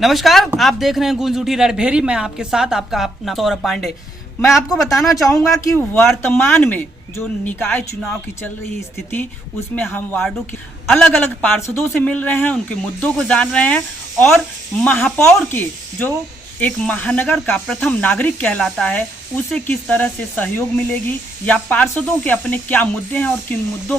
नमस्कार, आप देख रहे हैं गूंज उठी रणभेरी। मैं आपके साथ आपका अपना सौरभ पांडे। मैं आपको बताना चाहूँगा कि वर्तमान में जो निकाय चुनाव की चल रही स्थिति, उसमें हम वार्डों की अलग अलग पार्षदों से मिल रहे हैं, उनके मुद्दों को जान रहे हैं और महापौर के जो एक महानगर का प्रथम नागरिक कहलाता है, उसे किस तरह से सहयोग मिलेगी या पार्षदों के अपने क्या मुद्दे हैं और किन मुद्दों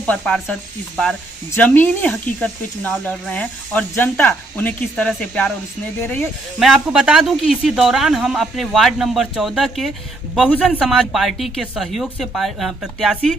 पर पार्षद इस बार जमीनी हकीकत पे चुनाव लड़ रहे हैं और जनता उन्हें किस तरह से प्यार और स्नेह दे रही है। मैं आपको बता दूं कि इसी दौरान हम अपने वार्ड नंबर 14 के बहुजन समाज पार्टी के सहयोग से प्रत्याशी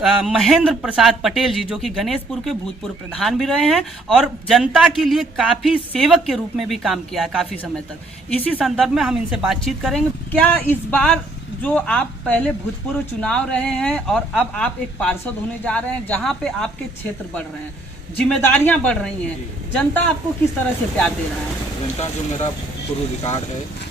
महेंद्र प्रसाद पटेल जी, जो कि गणेशपुर के भूतपूर्व प्रधान भी रहे हैं और जनता के लिए काफ़ी सेवक के रूप में भी काम किया है काफ़ी समय तक। इसी संदर्भ में हम इनसे बातचीत करेंगे। क्या इस बार जो आप पहले भूतपूर्व चुनाव रहे हैं और अब आप एक पार्षद होने जा रहे हैं, जहां पे आपके क्षेत्र बढ़ रहे हैं, जिम्मेदारियां बढ़ रही हैं, जनता आपको किस तरह से प्यार दे रहा है? जनता जो मेरा पूर्व रिकॉर्ड है,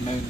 मैं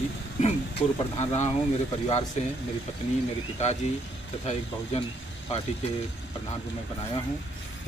पूर्व प्रधान रहा हूं, मेरे परिवार से मेरी पत्नी, मेरे पिताजी तथा एक बहुजन पार्टी के प्रधान को मैं बनाया हूं।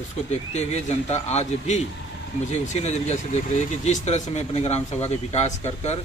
उसको देखते हुए जनता आज भी मुझे उसी नज़रिया से देख रही है कि जिस तरह से मैं अपने ग्राम सभा के विकास कर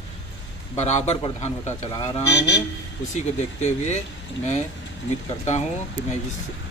बराबर प्रधान होता चला रहा हूँ, उसी को देखते हुए मैं उम्मीद करता हूँ कि मैं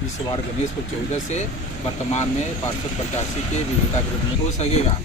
इस वार्ड गणेशपुर 14 से वर्तमान में पार्षद प्रत्याशी के विजेता के रूप में हो सकेगा।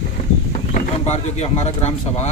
प्रथम बार जो कि हमारा ग्राम सभा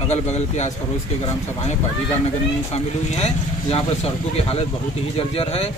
अगल बगल के आस पड़ोस के ग्राम सभाएँ पहली बार नगर में शामिल हुई हैं। यहाँ पर सड़कों की हालत बहुत ही जर्जर है,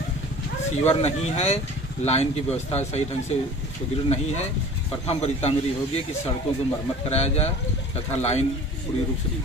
सीवर नहीं है, लाइन की व्यवस्था सही ढंग से सुदृढ़ नहीं है। प्रथम वरीयता मेरी होगी कि सड़कों को मरम्मत कराया जाए तथा लाइन पूरी रूप से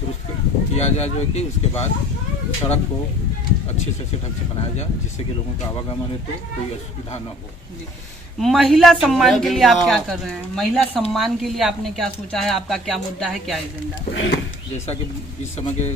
दुरुस्त किया जाए, जो कि उसके बाद सड़क को अच्छे से ढंग से बनाया जाए, जिससे कि लोगों का आवागमन है तो कोई असुविधा न हो। महिला सम्मान के लिए आप क्या कर रहे हैं? महिला सम्मान के लिए आपने क्या सोचा है? आपका क्या मुद्दा है, क्या एजेंडा है? जैसा कि इस समय के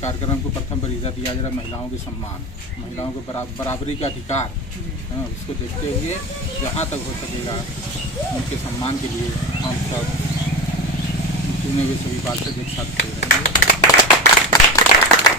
कार्यक्रम को प्रथम वरीयता दिया जा रहा है महिलाओं के सम्मान, महिलाओं को बराबरी का अधिकार, उसको देखते हुए जहाँ तक हो सकेगा उनके सम्मान के लिए हम सब चुने हुए सभी पार्षद एक साथ खेल रहे हैं।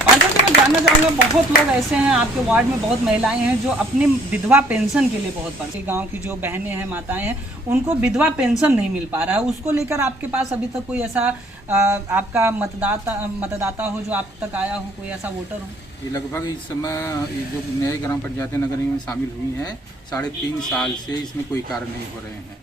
पार्षद जी, मैं जानना चाहूँगा, बहुत लोग ऐसे हैं आपके वार्ड में, बहुत महिलाएं हैं जो अपनी विधवा पेंशन के लिए बहुत परेशान, गांव की जो बहनें हैं, माताएं हैं, उनको विधवा पेंशन नहीं मिल पा रहा है। उसको लेकर आपके पास अभी तक कोई ऐसा आपका मतदाता हो जो आप तक आया हो, कोई ऐसा वोटर हो? ये लगभग इस समय जो नए ग्राम पंचायतें नगर में शामिल हुई हैं, 3.5 साल से इसमें कोई कार्य नहीं हो रहे हैं,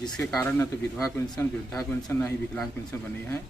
जिसके कारण न तो विधवा पेंशन, वृद्धा पेंशन, न ही विकलांग पेंशन बनी है।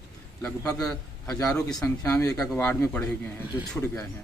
लगभग हजारों की संख्या में एक वार्ड में पड़े हुए हैं जो छूट गए हैं।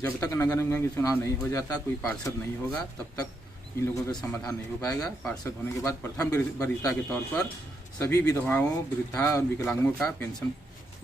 जब तक नगर निगम का चुनाव नहीं हो जाता, कोई पार्षद नहीं होगा, तब तक इन लोगों का समाधान नहीं हो पाएगा। पार्षद होने के बाद प्रथम वरीयता के तौर पर सभी विधवाओं, वृद्धा और विकलांगों का पेंशन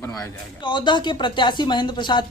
बनवाया जाएगा। 14 के प्रत्याशी महेंद्र प्रसाद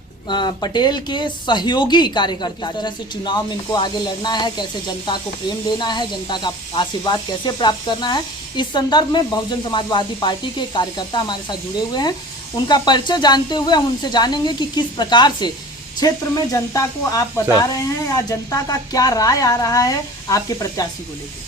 पटेल के सहयोगी कार्यकर्ता, तरह से चुनाव में इनको आगे लड़ना है, कैसे जनता को प्रेम देना है, जनता का आशीर्वाद कैसे प्राप्त करना है, इस संदर्भ में बहुजन समाजवादी पार्टी के कार्यकर्ता हमारे साथ जुड़े हुए हैं। उनका परिचय जानते हुए हम उनसे जानेंगे कि किस प्रकार से क्षेत्र में जनता को आप बता रहे हैं या जनता का क्या राय आ रहा है आपके प्रत्याशी को लेकर।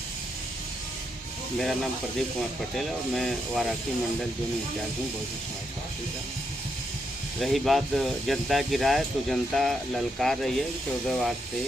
मेरा नाम प्रदीप कुमार पटेल है और मैं वाराणसी मंडल जोन इंचार्ज हूँ बहुजन समाज पार्टी का। रही बात जनता की राय, तो जनता ललकार रही है कि 14 वार्ड से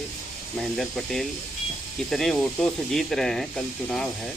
महेंद्र पटेल कितने वोटों से जीत रहे हैं। कल चुनाव है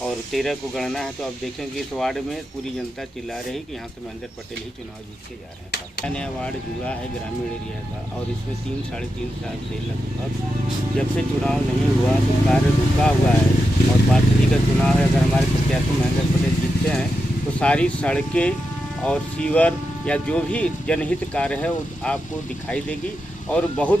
और 13 को गणना है, तो अब देखेंगे इस वार्ड में पूरी जनता चिल्ला रही कि यहाँ से महेंद्र पटेल ही चुनाव जीत के जा रहे हैं। नया वार्ड जुआ है ग्रामीण एरिया का और इसमें 3-3.5 साल से लगभग जब से चुनाव नहीं हुआ तो कार्य रुका हुआ है और पार्टी का चुनाव है। अगर हमारे प्रत्याशी महेंद्र पटेल जीतते हैं तो सारी सड़कें और सीवर या जो भी जनहित कार्य है वो आपको दिखाई देगी और बहुत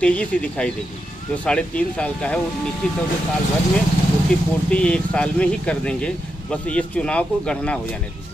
तेज़ी से दिखाई देगी। जो 3.5 साल का है वो निश्चित तौर से साल भर में उसकी पूर्ति 1 साल में ही कर देंगे। बस इस चुनाव को गणना हो जाने दीजिए।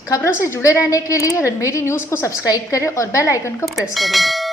खबरों से जुड़े रहने के लिए रणभेरी न्यूज़ को सब्सक्राइब करें और बेल आइकन को प्रेस करें।